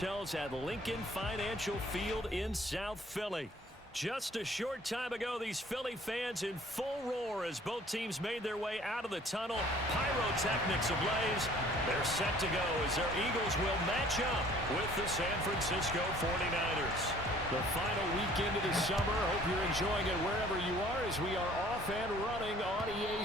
At Lincoln Financial Field in South Philly. Just a short time ago, these Philly fans in full roar as both teams made their way out of the tunnel. Pyrotechnics ablaze. They're set to go as their Eagles will match up with the San Francisco 49ers. The final weekend of the summer. Hope you're enjoying it wherever you are as we are off and running on EA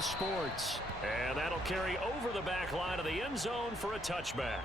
Sports. And that'll carry over the back line of the end zone for a touchback.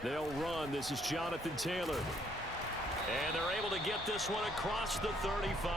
They'll run. This is Jonathan Taylor. And they're able to get this one across the 35.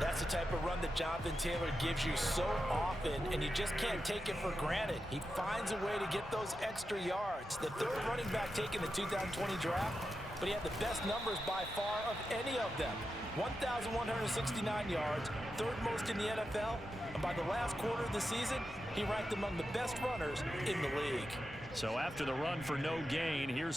That's the type of run that Jonathan Taylor gives you so often, and you just can't take it for granted. He finds a way to get those extra yards. The third running back taken the 2020 draft, but he had the best numbers by far of any of them. 1,169 yards, third most in the NFL, and by the last quarter of the season, he ranked among the best runners in the league. So after the run for no gain, here's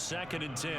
2nd and 10.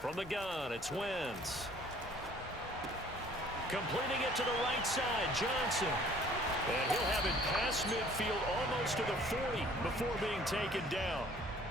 From the gun, it's Wentz. Completing it to the right side, Johnson. And he'll have it past midfield almost to the 40 before being taken down.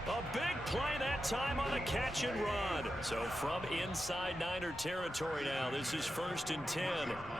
A big play that time on a catch and run. So from inside Niner territory now, this is 1st and 10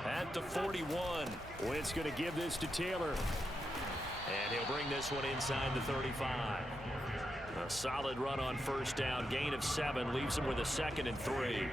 at the 41. Wentz going to give this to Taylor. And he'll bring this one inside the 35. A solid run on 1st down. Gain of 7 leaves him with a 2nd and 3.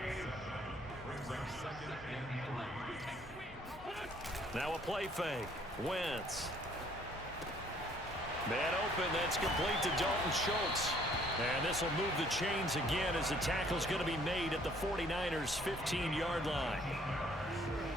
Now a play fake. Wentz. Man open, that's complete to Dalton Schultz. And this will move the chains again as the tackle's going to be made at the 49ers' 15-yard line.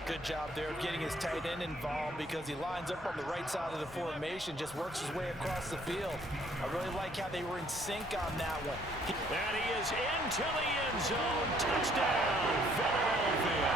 Good job there of getting his tight end involved because he lines up on the right side of the formation, just works his way across the field. I really like how they were in sync on that one. And he is into the end zone. Touchdown, Philadelphia.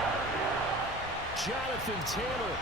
Jonathan Taylor,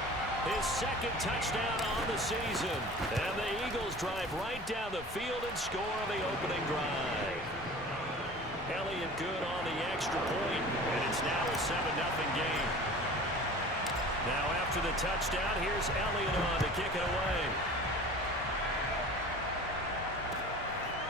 his 2nd touchdown on the season. And the Eagles drive right down the field and score on the opening drive. Elliott good on the extra point, and it's now a 7-0 game. Now after the touchdown, here's Elliott on to kick it away.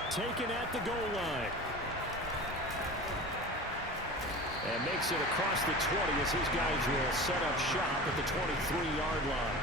Taken at the goal line. And makes it across the 20 as his guys will set up shop at the 23-yard line.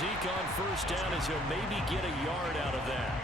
Zeke on 1st down as he'll maybe get a yard out of that.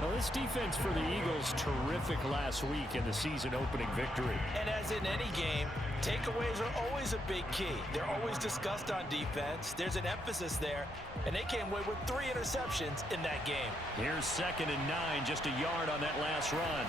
Well, this defense for the Eagles, terrific last week in the season-opening victory. And as in any game, takeaways are always a big key. They're always discussed on defense. There's an emphasis there, and they came away with 3 interceptions in that game. Here's 2nd and 9, just a yard on that last run.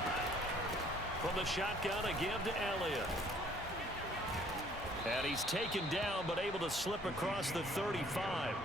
From the shotgun, a give to Elliott. And he's taken down, but able to slip across the 35.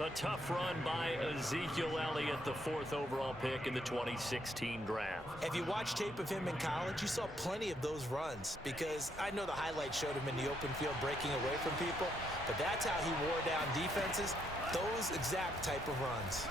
A tough run by Ezekiel Elliott, the 4th overall pick in the 2016 draft. If you watched tape of him in college, you saw plenty of those runs because I know the highlights showed him in the open field breaking away from people, but that's how he wore down defenses, those exact type of runs.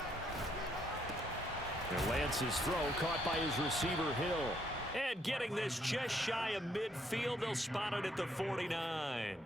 And Lance's throw caught by his receiver, Hill. And getting this just shy of midfield, they'll spot it at the 49.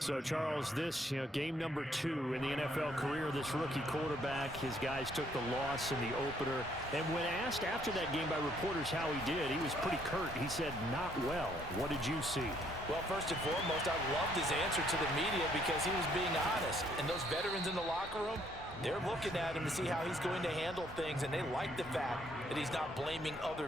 So, Charles, this, game number 2 in the NFL career of this rookie quarterback. His guys took the loss in the opener. And when asked after that game by reporters how he did, he was pretty curt. He said, not well. What did you see? Well, first and foremost, I loved his answer to the media because he was being honest. And those veterans in the locker room, they're looking at him to see how he's going to handle things, and they like the fact that he's not blaming other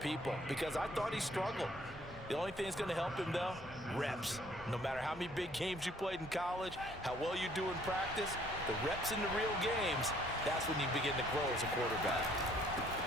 people because I thought he struggled. The only thing that's going to help him, though, reps. No matter how many big games you played in college, how well you do in practice, the reps in the real games, that's when you begin to grow as a quarterback.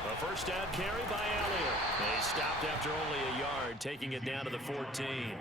A first down carry by Elliott. They stopped after only a yard, taking it down to the 14.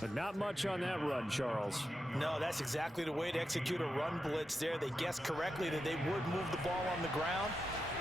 But not much on that run, Charles. No, that's exactly the way to execute a run blitz there. They guessed correctly that they would move the ball on the ground,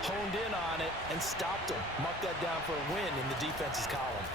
honed in on it, and stopped them. Mark that down for a win in the defense's column.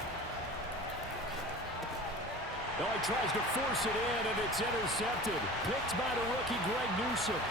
Oh, he tries to force it in, and it's intercepted. Picked by the rookie, Greg Newsome.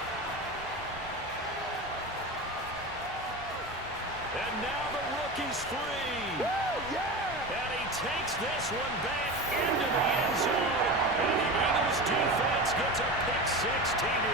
And now the rookie's free. Woo, yeah! And he takes this one back into the end zone. And the Eagles defense gets a pick-six TD.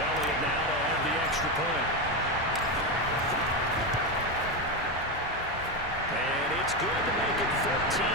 Elliott now to have the extra point. And it's good to make it 14-0.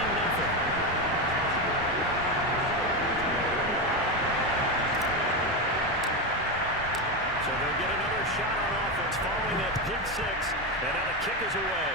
So they'll get another shot on offense following that pick-six. And now the kick is away.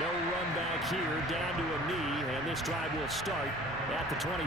No run back here, down to a knee, and this drive will start at the 25.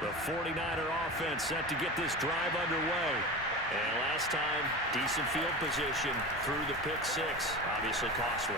The 49er offense set to get this drive underway. And last time, decent field position through the pick-six. Obviously costly.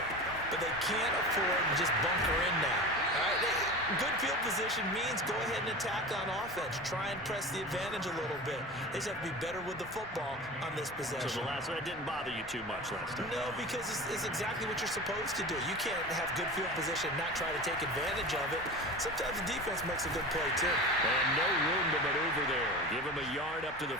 But they can't afford to just bunker in now. All right? Good field position means go ahead and attack on offense. Try and press the advantage a little bit. They just have to be better with the football on this possession. So the last one didn't bother you too much last time? No, because it's exactly what you're supposed to do. You can't have good field position and not try to take advantage of it. Sometimes the defense makes a good play, too. And no room to maneuver there. Give him a yard up to the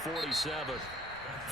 47.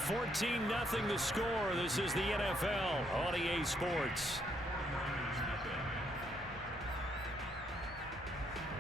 14-0 the score. This is the NFL on EA Sports.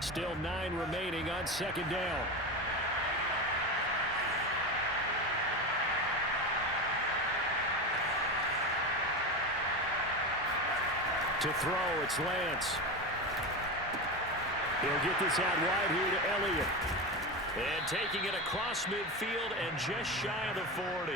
Still 9 remaining on second down. To throw, it's Lance. He'll get this out wide here to Elliott. And taking it across midfield and just shy of the 40.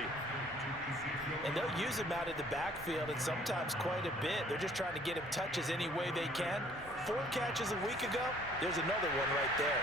And they'll use him out of the backfield, and sometimes quite a bit. They're just trying to get him touches any way they can. 4 catches a week ago, there's another one right there.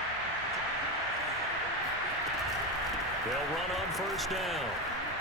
They'll run on first down.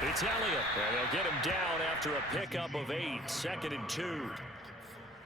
It's Elliott. And they'll get him down after a pickup of 8, 2nd and 2.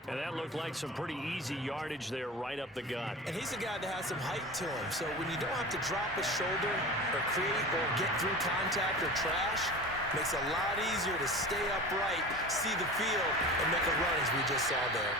And that looked like some pretty easy yardage there right up the gut. And he's a guy that has some height to him. So when you don't have to drop a shoulder or create or get through contact or trash, makes it a lot easier to stay upright, see the field, and make a run as we just saw there.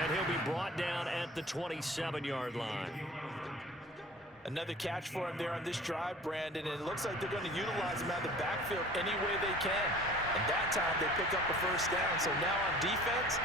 And he'll be brought down at the 27-yard line. Another catch for him there on this drive, Brandon, and it looks like they're going to utilize him out of the backfield any way they can. And that time they pick up a first down. So now on defense,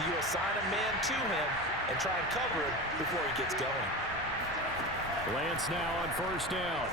you assign a man to him and try and cover him before he gets going. Lance now on first down.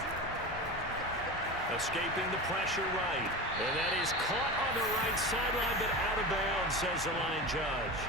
Escaping the pressure right. And that is caught on the right sideline, but out of bounds, says the line judge.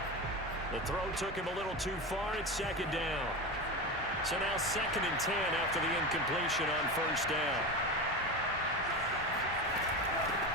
The throw took him a little too far. It's second down. So now 2nd and 10 after the incompletion on first down.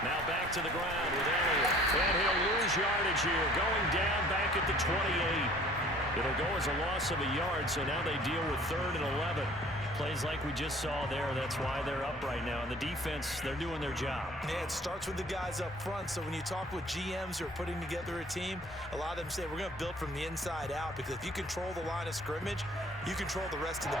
Now back to the ground with Elliott. And he'll lose yardage here. Going down back at the 28. It'll go as a loss of a yard, so now they deal with 3rd and 11. Plays like we just saw there. That's why they're up right now. And the defense, they're doing their job. Yeah, it starts with the guys up front. So when you talk with GMs who are putting together a team, a lot of them say, we're going to build from the inside out. Because if you control the line of scrimmage, you control the rest of the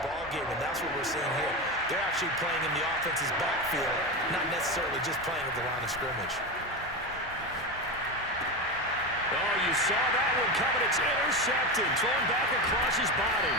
ball game. And that's what we're seeing here. They're actually playing in the offense's backfield, not necessarily just playing at the line of scrimmage. Oh, you saw that one coming. It's intercepted. Thrown back across his body.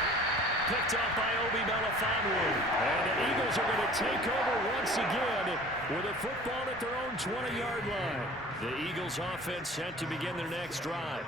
Picked up by Obi Melifonwu. And the Eagles are going to take over once again with a football at their own 20-yard line. The Eagles offense set to begin their next drive.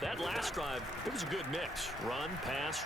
That last drive, it was a good mix. Run, pass,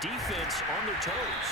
defense on their toes.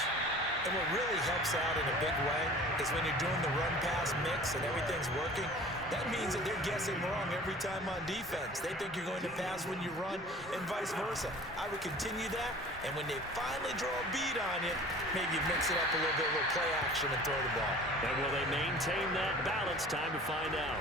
And what really helps out in a big way is when you're doing the run-pass mix and everything's working, that means that they're guessing wrong every time on defense. They think you're going to pass when you run and vice versa. I would continue that, and when they finally draw a beat on you, maybe you mix it up a little bit, a little play action and throw the ball. And will they maintain that balance? Time to find out.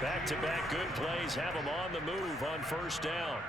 Back-to-back good plays have them on the move on first down.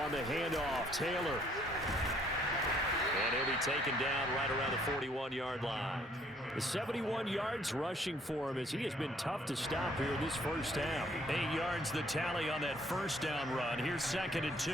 On the handoff, Taylor. And he'll be taken down right around the 41-yard line. The 71 yards rushing for him as he has been tough to stop here in this first half. 8 yards the tally on that first down run. Here's 2nd and 2.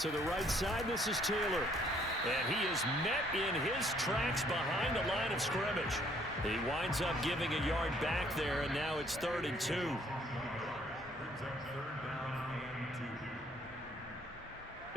To the right side, this is Taylor. And he is met in his tracks behind the line of scrimmage. He winds up giving a yard back there, and now it's 3rd and 2.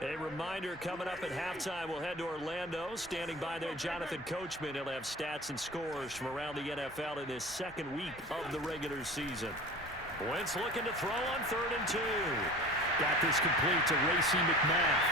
A reminder, coming up at halftime, we'll head to Orlando. Standing by there, Jonathan Coachman. He'll have stats and scores from around the NFL in this second week of the regular season. Wentz looking to throw on 3rd and 2. Got this complete to Racey McMath.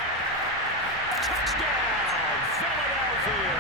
Touchdown, Philadelphia!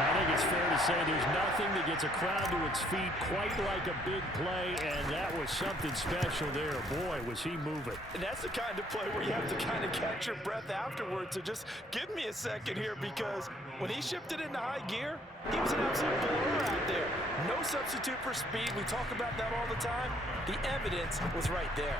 I think it's fair to say there's nothing that gets a crowd to its feet quite like a big play, and that was something special there. Boy, was he moving. And that's the kind of play where you have to kind of catch your breath afterwards. So just give me a second here, because when he shifted into high gear, he was an absolute blur out there. No substitute for speed. We talk about that all the time. The evidence was right there.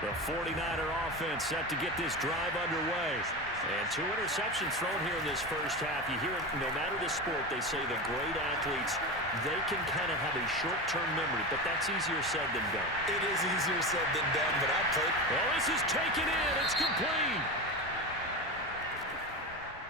The 49er offense set to get this drive underway. And 2 interceptions thrown here in this first half. You hear it, no matter the sport, they say the great athletes, they can kind of have a short-term memory, but that's easier said than done. It is easier said than done, but I played. Well, this is taken in. It's complete.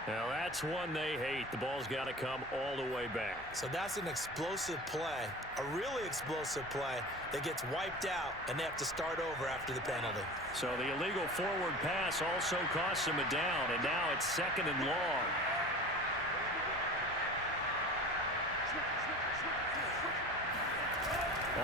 Now, that's one they hate. The ball's got to come all the way back. So that's an explosive play, a really explosive play that gets wiped out, and they have to start over after the penalty. So the illegal forward pass also costs him a down, and now it's 2nd and long.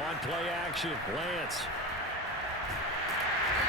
On play action, Lance.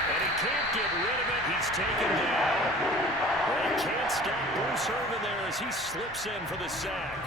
And he can't get rid of it. He's taken down. Well, he can't stop Bruce Irvin there as he slips in for the sack.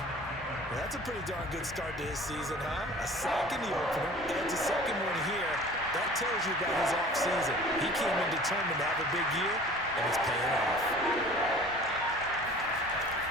Well, that's a pretty darn good start to his season, huh? A sack in the opener, adds a second one here. That tells you about his offseason. He came in determined to have a big year, and it's paying off.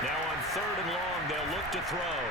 Now on 3rd and long, they'll look to throw.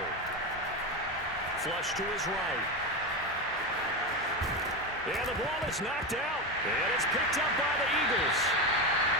Flush to his right. And the ball is knocked out. And it's picked up by the Eagles.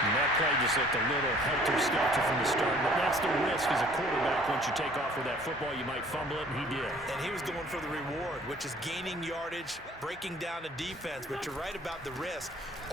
And that play just looked a little helter-skelter from the start. But that's the risk as a quarterback. Once you take off with that football, you might fumble it, and he did. And he was going for the reward, which is gaining yardage, breaking down the defense. But you're right about the risk.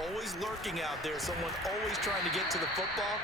Always lurking out there. Someone always trying to get to the football.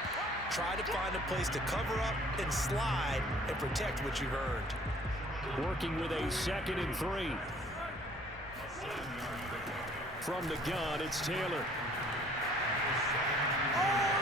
Try to find a place to cover up and slide and protect what you've earned. Working with a 2nd and 3. From the gun, it's Taylor.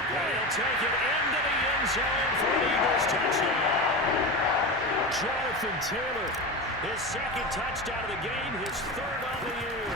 He'll take it into the end zone for an Eagles touchdown. Jonathan Taylor, his 2nd touchdown of the game, his 3rd on the year.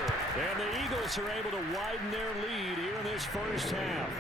And the Eagles are able to widen their lead here in this first half.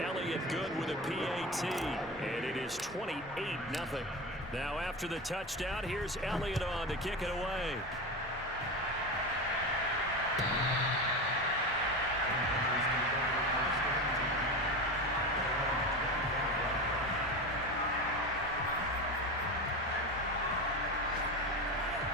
Elliott good with a PAT, and it is 28-0. Now after the touchdown, here's Elliott on to kick it away.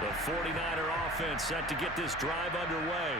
The 49er offense set to get this drive underway.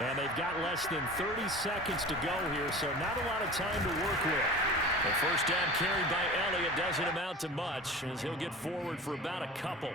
And they've got less than 30 seconds to go here, so not a lot of time to work with. The first down carried by Elliott doesn't amount to much, as he'll get forward for about a couple.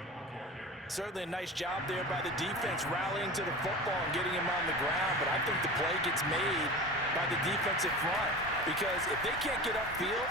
Certainly a nice job there by the defense rallying to the football and getting him on the ground, but I think the play gets made by the defensive front, because if they can't get upfield,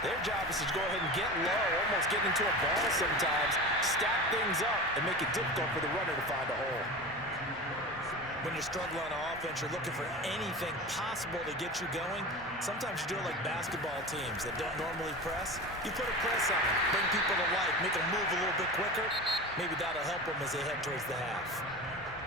their job is to go ahead and get low, almost get into a ball sometimes, stack things up, and make it difficult for the runner to find a hole. When you're struggling on offense, you're looking for anything possible to get you going. Sometimes you do it like basketball teams that don't normally press. You put a press on them, bring people to life, make them move a little bit quicker. Maybe that'll help them as they head towards the half.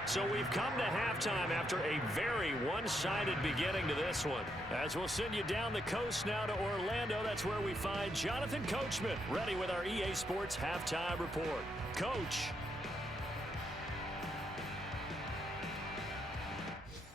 So we've come to halftime after a very one-sided beginning to this one. As we'll send you down the coast now to Orlando, that's where we find Jonathan Coachman, ready with our EA Sports Halftime Report. Coach.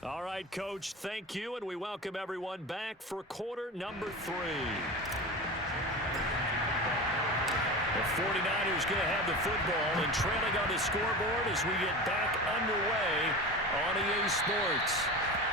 All right, Coach, thank you, and we welcome everyone back for quarter number 3. The 49ers going to have the football and trailing on the scoreboard as we get back underway on EA Sports.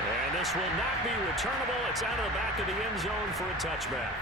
And this will not be returnable. It's out of the back of the end zone for a touchback.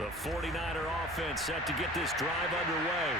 The 49er offense set to get this drive underway.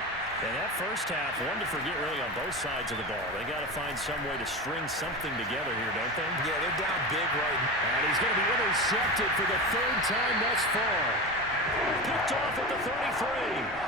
And that first half, one to forget really on both sides of the ball. They got to find some way to string something together here, don't they? Yeah, they're down big right now. And he's going to be intercepted for the 3rd time thus far. Picked off at the 33.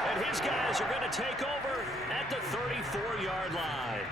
And his guys are going to take over at the 34-yard line.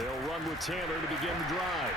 They'll run with Taylor to begin the drive.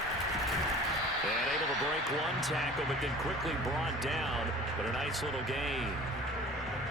And able to break one tackle, but then quickly brought down. But a nice little gain.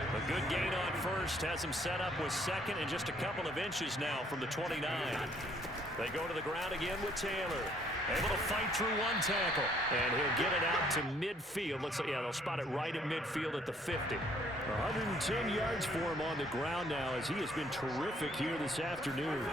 A good gain on first, has him set up with second and just a couple of inches now from the 29. They go to the ground again with Taylor. Able to fight through one tackle. And he'll get it out to midfield. Looks like, yeah, they'll spot it right at midfield at the 50. 110 yards for him on the ground now as he has been terrific here this afternoon.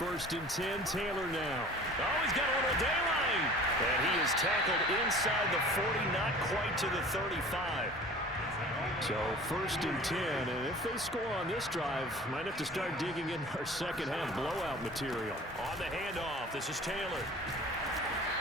1st and 10, Taylor now. Oh, he's got a little daylight. And he is tackled inside the 40, not quite to the 35. So 1st and 10, and if they score on this drive, might have to start digging in our second half blowout material. On the handoff, this is Taylor.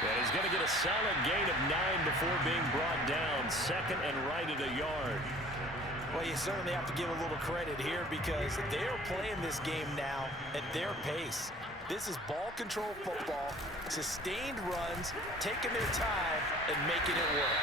And he's going to get a solid gain of 9 before being brought down. 2nd and right at a yard. Well, you certainly have to give a little credit here because they're playing this game now at their pace. This is ball control football, sustained runs, taking their time, and making it work.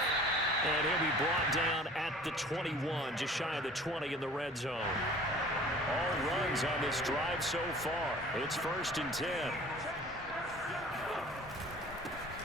And he'll be brought down at the 21, just shy of the 20 in the red zone. All runs on this drive so far. It's 1st and 10.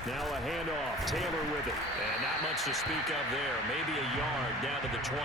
Now a handoff. Taylor with it. And not much to speak of there. Maybe a yard down to the 20.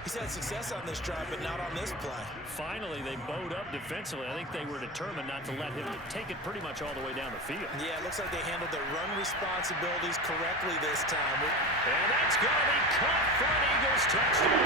He's had success on this drive, but not on this play. Finally, they bowed up defensively. I think they were determined not to let him take it pretty much all the way down the field. Yeah, it looks like they handled their run responsibilities correctly this time. And that's going to be caught for an Eagles touchdown.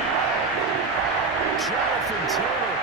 Jonathan Taylor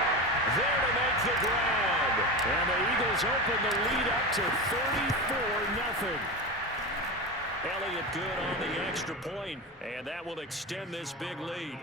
there to make the grab. And the Eagles open the lead up to 34-0. Elliott good on the extra point, and that will extend this big lead.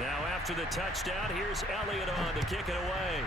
Now after the touchdown, here's Elliott on to kick it away.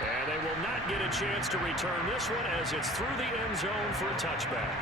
And they will not get a chance to return this one as it's through the end zone for a touchback.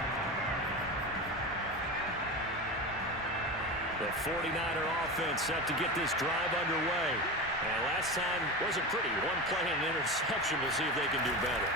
The 49er offense set to get this drive underway. And last time wasn't pretty. One play and an interception. We'll see if they can do better.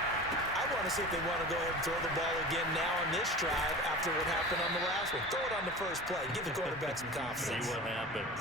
I want to see if they want to go ahead and throw the ball again now on this drive after what happened on the last one. Throw it on the first play. Give the quarterback some confidence. See what happens.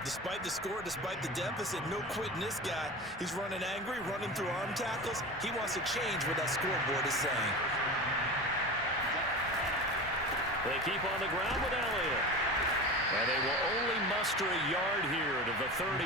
Despite the score, despite the deficit, no quitting this guy. He's running angry, running through arm tackles. He wants to change what that scoreboard is saying. They keep on the ground with Elliott. And they will only muster a yard here to the 38.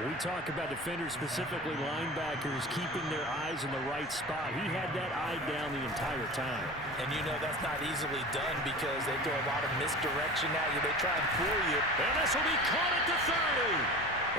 When we talk about defenders, specifically linebackers, keeping their eyes in the right spot. He had that eye down the entire time. And you know that's not easily done because they throw a lot of misdirection at you. They try and fool you. And this will be caught at the 30.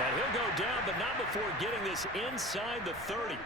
And he'll go down, but not before getting this inside the 30.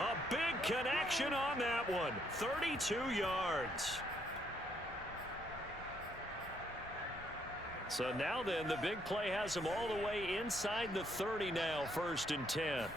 A big connection on that one. 32 yards. So now then, the big play has him all the way inside the 30 now, 1st and 10.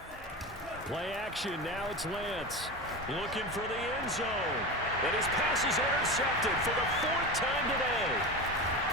Play action, now it's Lance. Looking for the end zone. And his pass is intercepted for the 4th time today.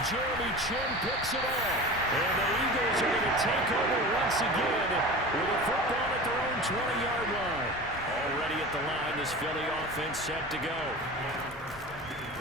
Jeremy Chinn picks it off. And the Eagles are going to take over once again with a football at their own 20-yard line. All at the line. This Philly offense set to go.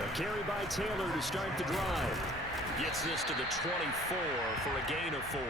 A carry by Taylor to start the drive. Gets this to the 24 for a gain of 4.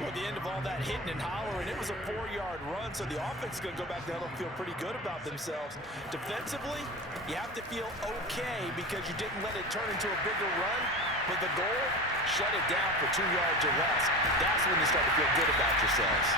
Well, at the end of all that hitting and hollering, it was a 4-yard run, so the offense is going to go back there and feel pretty good about themselves. Defensively, you have to feel okay because you didn't let it turn into a bigger run, but the goal, shut it down for 2 yards or less. That's when you start to feel good about yourselves.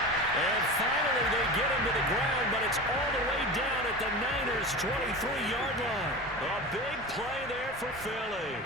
And finally, they get him to the ground, but it's all the way down at the Niners' 23-yard line. A big play there for Philly.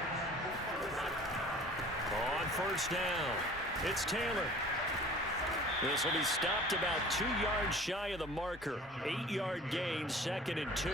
On first down, it's Taylor. This will be stopped about 2 yards shy of the marker. 8-yard gain, 2nd and 2.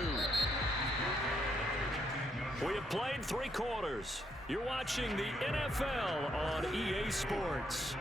We have played 3 quarters. You're watching the NFL on EA Sports.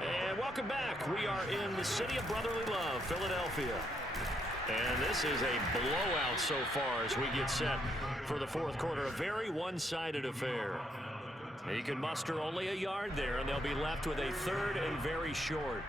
And welcome back. We are in the city of brotherly love, Philadelphia. And this is a blowout so far as we get set for the 4th quarter. A very one-sided affair. He can muster only a yard there, and they'll be left with a 3rd and very short.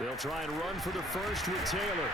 They'll try and run for the first with Taylor.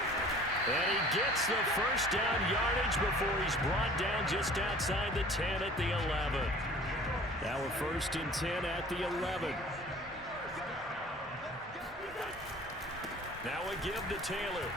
And he gets the first down yardage before he's brought down just outside the 10 at the 11. Now a 1st and 10 at the 11. Now a give to Taylor.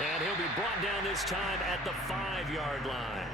And he'll be brought down this time at the 5-yard line.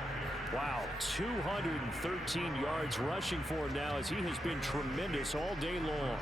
Wow, 213 yards rushing for him now as he has been tremendous all day long.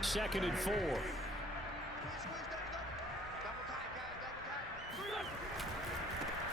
2nd and 4.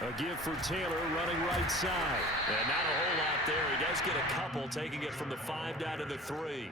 A give for Taylor running right side. And not a whole lot there. He does get a couple, taking it from the 5 down to the 3.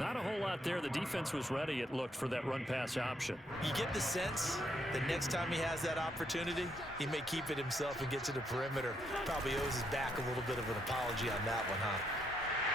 Not a whole lot there. The defense was ready, it looked, for that run-pass option. You get the sense that next time he has that opportunity, he may keep it himself and get to the perimeter. Probably owes his back a little bit of an apology on that one, huh?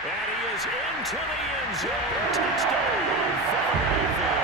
And he is into the end zone. Touchdown, Philadelphia.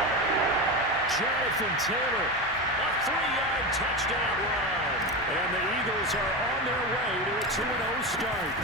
Jonathan Taylor. A 3-yard touchdown run. And the Eagles are on their way to a 2-0 start.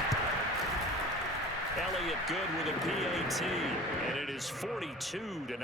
Elliott good with a PAT, and it is 42-0.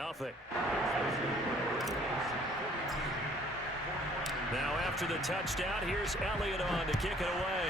Now after the touchdown, here's Elliott on to kick it away.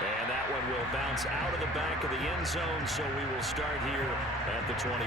And that one will bounce out of the back of the end zone, so we will start here at the 25.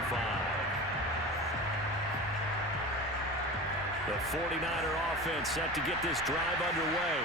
The 49er offense set to get this drive underway.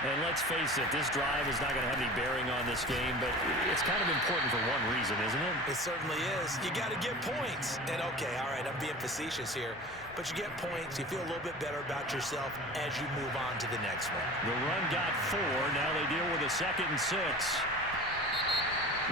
And let's face it, this drive is not going to have any bearing on this game, but it's kind of important for one reason, isn't it? It certainly is. You got to get points. And, okay, all right, I'm being facetious here, but you get points. You feel a little bit better about yourself as you move on to the next one. The run got 4. Now they deal with a 2nd and 6.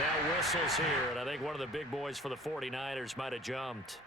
Now whistles here, and I think one of the big boys for the 49ers might have jumped.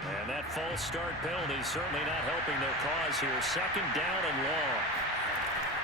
And that false start penalty certainly not helping their cause here. 2nd down and long.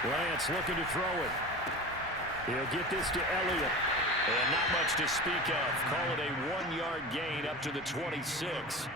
Lance looking to throw it. He'll get this to Elliott. And not much to speak of. Call it a 1-yard gain up to the 26.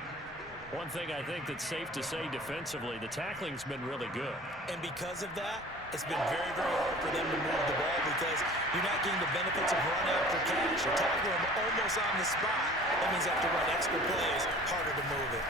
One thing I think that's safe to say defensively, the tackling's been really good. And because of that, it's been very, very hard for them to move the ball because you're not getting the benefits of run after catch. You're tackling them almost on the spot. That means you have to run extra plays, harder to move it.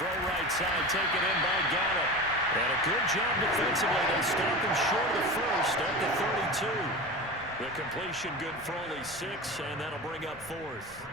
Throw right side, taken in by Gallup. And a good job defensively. They stop him short of the first at the 32. The completion good for only 6, and that'll bring up 4th.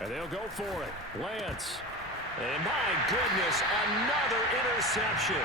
And they'll go for it. Lance. And my goodness, another interception.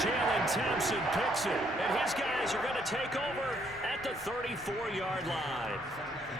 Jalen Thompson picks it, and his guys are going to take over at the 34-yard line.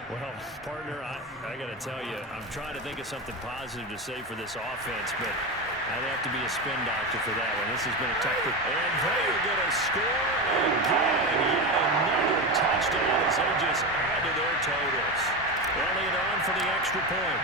Well, partner, I got to tell you, I'm trying to think of something positive to say for this offense, but I'd have to be a spin doctor for that one. This has been a tough one. And they are going to score again. Yet another touchdown as they just add to their totals. Elliott on for the extra point.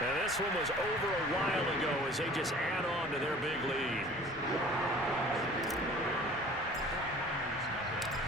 Now this one was over a while ago as they just add on to their big lead.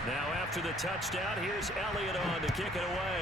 Now after the touchdown, here's Elliott on to kick it away.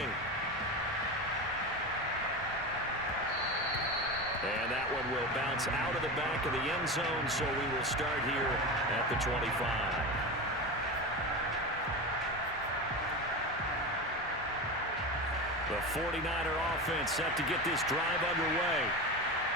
And that one will bounce out of the back of the end zone, so we will start here at the 25. The 49er offense set to get this drive underway.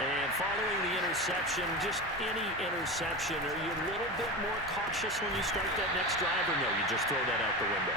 And following the interception, just any interception, are you a little bit more cautious when you start that next drive, or no, you just throw that out the window?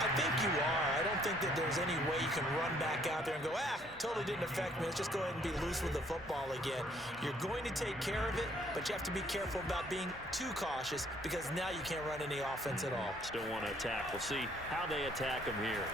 I think you are. I don't think that there's any way you can run back out there and go, totally didn't affect me. Let's just go ahead and be loose with the football again. You're going to take care of it, but you have to be careful about being too cautious because now you can't run any offense at all. Still want to attack. We'll see how they attack them here.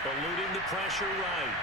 Eluding the pressure right.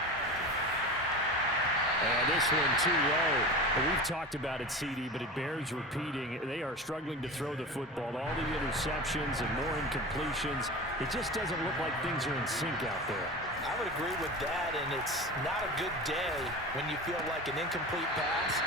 And this one too low. We've talked about it, CD, but it bears repeating. They are struggling to throw the football. All the interceptions and more incompletions. It just doesn't look like things are in sync out there. I would agree with that, and it's not a good day when you feel like an incomplete pass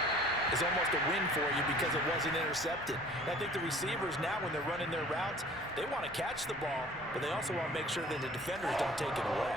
is almost a win for you because it wasn't intercepted. And I think the receivers now, when they're running their routes, they want to catch the ball, but they also want to make sure that the defenders don't take it away.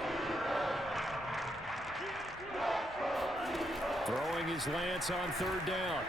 Throwing his Lance on third down.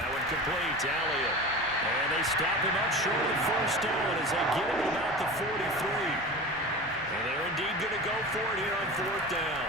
That one complete to Elliott. And they stop him up short of the first down as they get him at about the 43. And they're indeed going to go for it here on fourth down.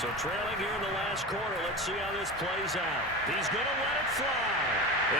So trailing here in the last quarter, let's see how this plays out. He's going to let it fly.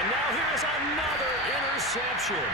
And now here's another interception.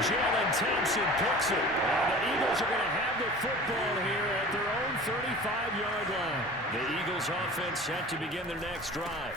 Jalen Thompson picks it. And the Eagles are going to have the football here at their own 35-yard line. The Eagles offense set to begin their next drive.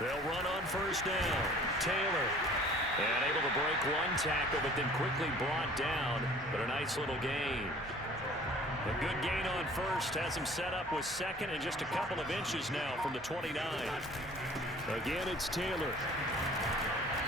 They'll run on first down. Taylor. And able to break one tackle, but then quickly brought down. But a nice little gain. A good gain on first has him set up with second and just a couple of inches now from the 29. Again, it's Taylor.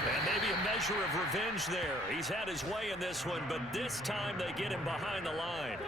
And maybe a measure of revenge there. He's had his way in this one, but this time they get him behind the line.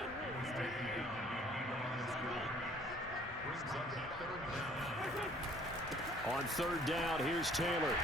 On third down, here's Taylor.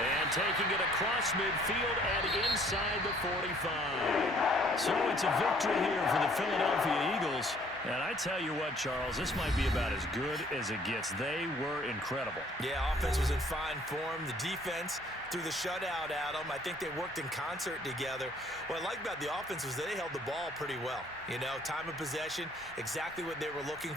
And taking it across midfield and inside the 45. So it's a victory here for the Philadelphia Eagles. And I tell you what, Charles, this might be about as good as it gets. They were incredible. Yeah, offense was in fine form. The defense threw the shutout at them. I think they worked in concert together. What I like about the offense was they held the ball pretty well. You know, time of possession, exactly what they were looking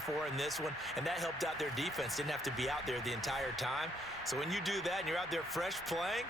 for in this one. And that helped out their defense. Didn't have to be out there the entire time. So when you do that and you're out there fresh playing,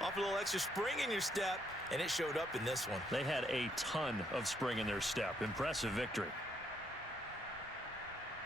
off a little extra spring in your step, and it showed up in this one. They had a ton of spring in their step. Impressive victory.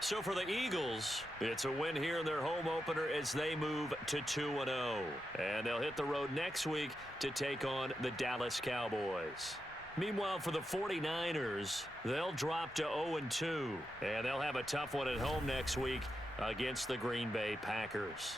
So for the Eagles, it's a win here in their home opener as they move to 2-0. And they'll hit the road next week to take on the Dallas Cowboys. Meanwhile, for the 49ers, they'll drop to 0-2. And they'll have a tough one at home next week against the Green Bay Packers.